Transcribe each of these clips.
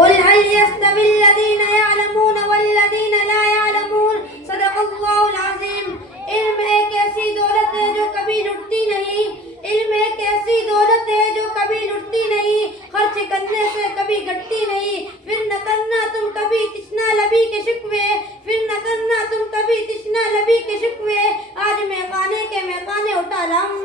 قل هل يستوي الذين يعلمون والذين لا يعلمون صدق اللہ العظیم. علم ایک ایسی دولت ہے جو کبھی لٹتی نہیں. علم ایک ایسی دولت ہے جو کبھی لٹتی نہیں, خرچ کرنے سے کبھی گھٹتی نہیں. پھر نہ کرنا تم کبھی تشنا لبی کے شکوے, پھر نہ کرنا تم کبھی تشنا لبی کے شکوے. آج میں خانے کے میخانے اٹھا لاؤں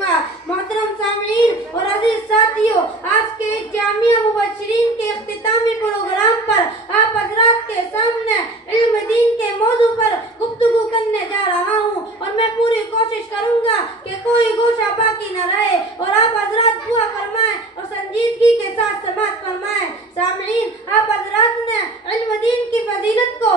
گا. محترم سامعین اور عزیز ساتھیوں, آج کے جامعہ مبشرین کے اختتامی پروگرام پر آپ حضرات کے سامنے علم دین کے موضوع پر گفتگو کرنے جا رہا ہوں, اور میں پوری کوشش کروں گا کہ کوئی گوشہ باقی نہ رہے, اور آپ حضرات دعا فرمائیں اور سنجیدگی کے ساتھ سماعت فرمائیں. سامعین, آپ حضرات نے علم دین کی فضیلت کو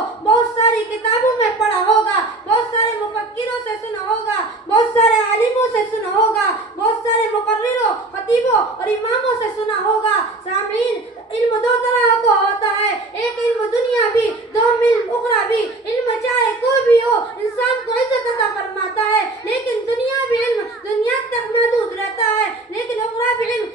بہت ساری کتابوں میں پڑھا ہوگا, بہت سارے مفکروں سے سنا ہوگا, بہت سارے عالموں سے سنا ہوگا, بہت سارے مقرروں, خطیبوں اور اماموں سے سنا ہوگا. سامعین, علم دو طرح کا ہوتا ہے, ایک علم دنیا بھی, دو علم اخرى بھی. علم چاہے کوئی بھی ہو انسان کو عزت عطا فرماتا ہے, لیکن دنیا بھی علم دنیا تک محدود رہتا ہے, لیکن اخرى بھی علم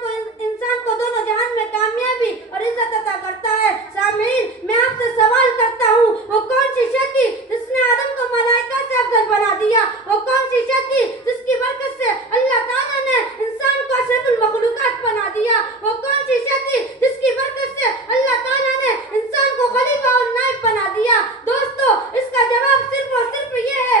انسان کو دونوں جہان میں کامیابی اور عزت عطا کرتا ہے. سامعین, میں آپ سے سوال کرتا ہوں, وہ کون سی شے تھی جس نے آدم کو ملائکہ سے افضل بنا دیا؟ وہ کون سی شے تھی جس کی برکت سے اللہ تعالیٰ نے انسان کو اشرف المخلوقات بنا دیا؟ وہ کون سی شے تھی جس کی برکت سے اللہ تعالیٰ نے انسان کو خلیفہ اور نائب بنا دیا؟ دوستو, اس کا جواب صرف اور صرف یہ ہے,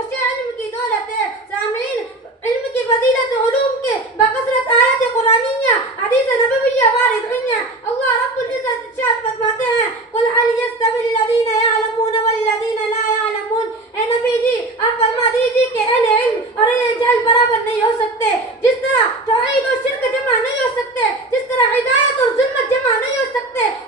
اسے علم کی دولت ہے. سامعین, علم کی فضیلت علوم کے بکثرت آیات قرآنیہ, حدیث نبویہ وارد ہوئی ہیں. اللہ رب العزت ارشاد فرماتے ہیں, قل هل يستوي الذين يعلمون والذين لا يعلمون. اے نبی جی, آپ فرما دیجیے کہ اہل علم اور اہل جہل برابر نہیں ہو سکتے. جس طرح توحید اور شرک جمع نہیں ہو سکتے, جس طرح ہدایت اور ظلمت جمع نہیں ہو سکتے,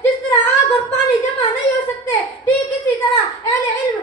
جس طرح آگ اور پانی جمع نہیں ہو سکتے, ٹھیک اسی طرح اہل علم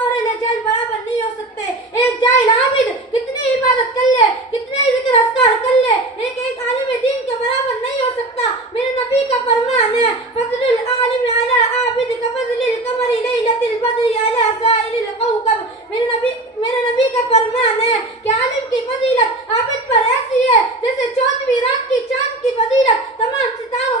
اور اہل جہل برابر نہیں ہو سکتے. ایک جاہل عابد کتنی عبادت کر لے, کتنے ذکر اذکار کر لے, ایک عالم دین کے برابر نہیں ہو سکتا. میرے نبی کا فرمان ہے, فضل العالم علی عابد کفضل القمر لیلۃ البدر علی سائر الکوكب. میرے نبی کا فرمان ہے کہ عالم کی فضیلت عابد پر ایسی ہے جیسے 14ویں رات کی چاند کی فضیلت تمام ستاروں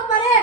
پر ہے.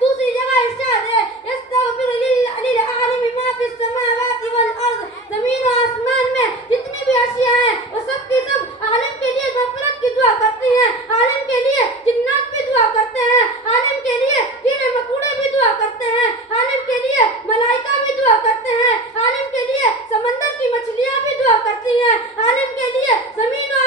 دوسری جگہ ارشاد ہے, استغفر للعالم ما فی السماوات والارض. زمین و آسمان میں جتنی بھی اشیاء ہیں وہ سب کی سب عالم کے لیے مغفرت کی دعا کرتی ہیں. عالم کے لیے جنات بھی دعا کرتے ہیں, عالم کے لیے کیڑے مکوڑے بھی دعا کرتے ہیں, عالم کے لیے ملائکہ بھی دعا کرتے ہیں, عالم کے لیے سمندر کی مچھلیاں بھی دعا کرتی ہیں, عالم کے لیے زمین و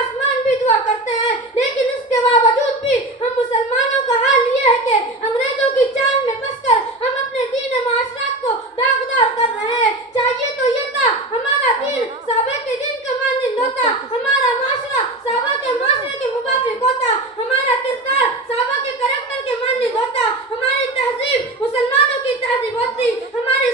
آسمان بھی دعا کرتے ہیں. لیکن اس کے باوجود بھی ہم مسلمانوں کا حال یہ ہے کہ انگریزوں کی چال میں پھنس کر ہم اپنے دین معاشرات کو داغدار کر رہے ہیں. چاہیے تو یہ تھا ہمارا دین صحابہ کے دین کا مانند ہوتا, ہمارا معاشرہ صحابہ کے معاشرے کے مطابق ہوتا, ہمارا کردار صحابہ کے کریکٹر کے مانند ہوتا, ہماری تہذیب مسلمانوں کی تہذیب ہوتی, ہماری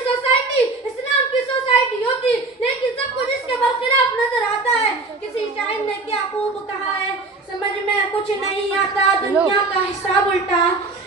سوسائٹی اسلام کی سوسائٹی ہوتی. لیکن سب کچھ اس کے برخلاف نظر آتا ہے. کسی شاعر نے کیا خوب کہا ہے, سمجھ میں کچھ نہیں آتا دنیا کا حساب الٹا,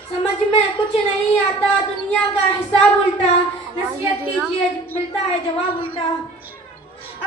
سمجھ میں کچھ نہیں آتا دنیا کا حساب الٹا, نصیحت کیجیے ملتا ہے جواب الٹا.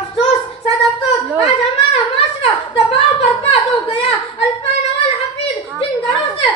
افسوس صد افسوس, آج ہمارا معاشرہ تباہ برباد ہو گیا. الفان والحفیظ جن گھروں سے